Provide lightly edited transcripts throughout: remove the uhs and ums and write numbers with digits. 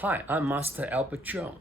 Hi, I'm Master Albert Zhang.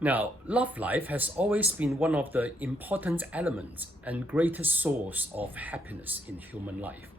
Now, love life has always been one of the important elements and greatest source of happiness in human life.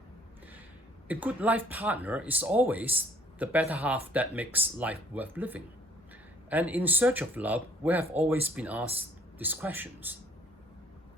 A good life partner is always the better half that makes life worth living. And in search of love, we have always been asked these questions.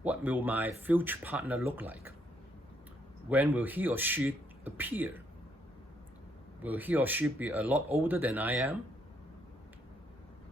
What will my future partner look like? When will he or she appear? Will he or she be a lot older than I am?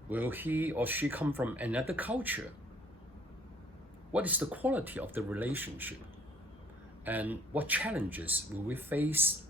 Will he or she come from another culture? What is the quality of the relationship? And what challenges will we face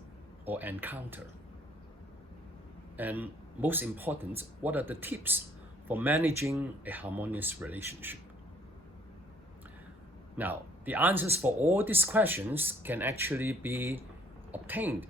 or encounter? And most important, what are the tips for managing a harmonious relationship? Now, the answers for all these questions can actually be obtained,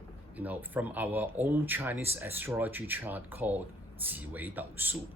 from our own Chinese astrology chart called 几维导数.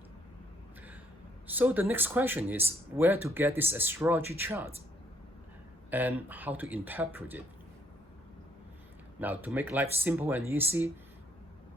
So the next question is where to get this astrology chart and how to interpret it. Now, to make life simple and easy,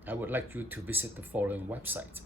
I would like you to visit the following website,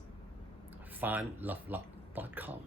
findloveluck.com.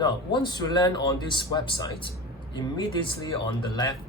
Now, once you land on this website, immediately on the left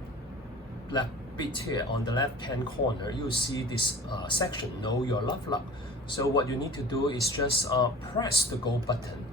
bit here, on the left-hand corner, you see this section, Know Your Love Luck. So what you need to do is just press the go button,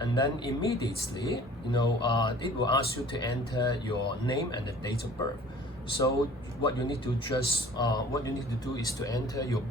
and then immediately, it will ask you to enter your name and the date of birth. So what you need to do is to enter your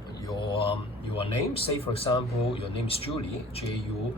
name. Say for example, your name is Julie, Julid,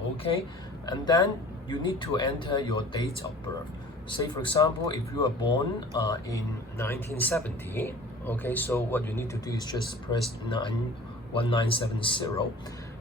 okay, and then you need to enter your date of birth. Say for example, if you were born in 1970, okay, so what you need to do is just press 1970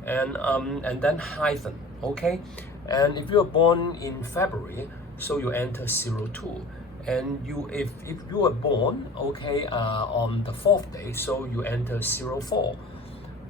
and then hyphen, okay, and if you were born in February, so you enter 02, and if you were born, okay, on the 4th day, so you enter 04.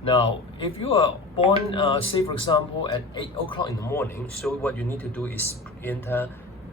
Now, if you are born, say for example, at 8 o'clock in the morning, so what you need to do is enter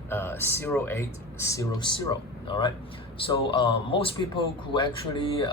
0800. All right. So most people who actually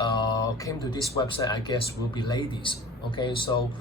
came to this website, I guess, will be ladies. Okay. So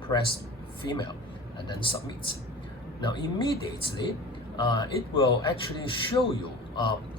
press female and then submit. Now immediately, it will actually show you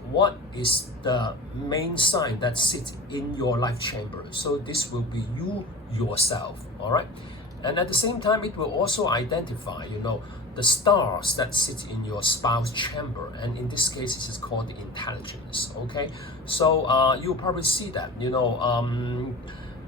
what is the main sign that sits in your life chamber. So this will be you yourself. All right. And at the same time, it will also identify, the stars that sit in your spouse chamber, and in this case this is called the intelligence. Okay, so you'll probably see that the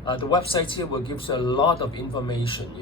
website here will give you a lot of information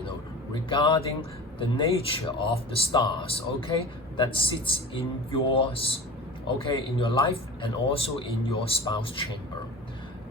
regarding the nature of the stars, okay, that sits in yours, okay, in your life and also in your spouse chamber.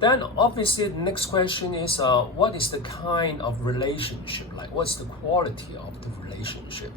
Then obviously the next question is what is the kind of relationship like? What's the quality of the relationship?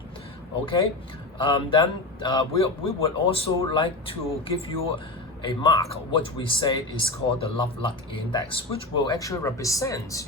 Okay, then we would also like to give you a mark, what we say is called the Love Luck Index, which will actually represent,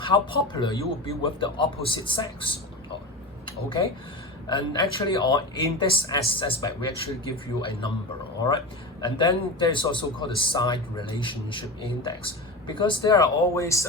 how popular you will be with the opposite sex. Okay, and actually, in this aspect, we actually give you a number. All right, and then there is also called the Side Relationship Index, because there are always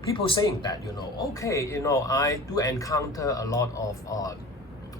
people saying that, okay, I do encounter a lot of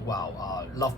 love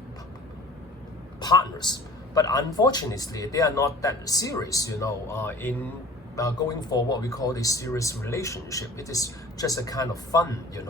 partners, but unfortunately they are not that serious, in going for what we call a serious relationship. It is just a kind of fun, and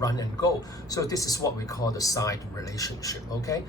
run and go. So this is what we call the side relationship. Okay,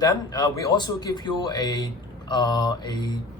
then we also give you a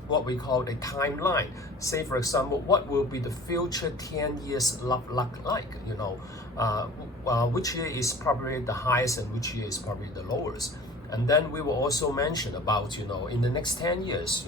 what we call a timeline. Say for example, what will be the future 10 years love luck like? Which year is probably the highest and which year is probably the lowest. And then we will also mention about, in the next 10 years,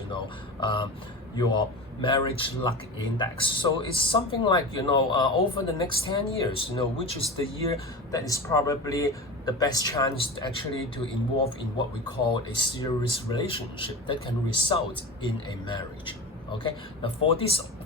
your marriage luck index. So it's something like, over the next 10 years, which is the year that is probably the best chance actually to involve in what we call a serious relationship that can result in a marriage. Okay, now for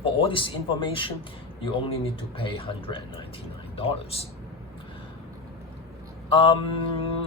all this information, you only need to pay $199.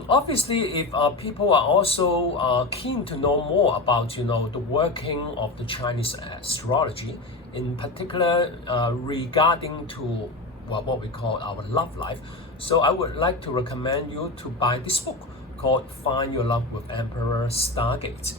Obviously, if people are also keen to know more about the working of the Chinese astrology, in particular regarding to what we call our love life, so I would like to recommend you to buy this book called Find Your Love with Emperor Stargate.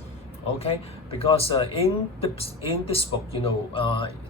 Okay, because in this book,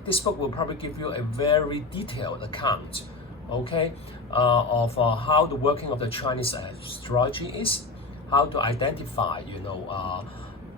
this book will probably give you a very detailed account, okay, of how the working of the Chinese astrology is, how to identify,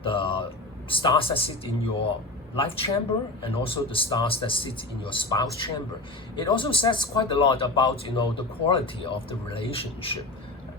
the stars that sit in your life chamber and also the stars that sit in your spouse chamber. It also says quite a lot about, the quality of the relationship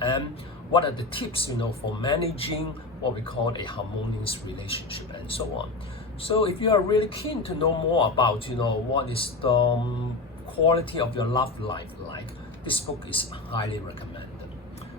and what are the tips, for managing what we call a harmonious relationship and so on. So if you are really keen to know more about, what is the quality of your love life like, this book is highly recommended.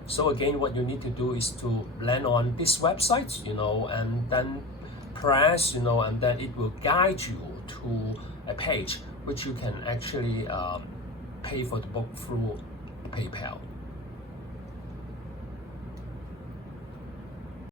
So again, what you need to do is to land on this website, and then press, and then it will guide you to a page which you can actually pay for the book through PayPal.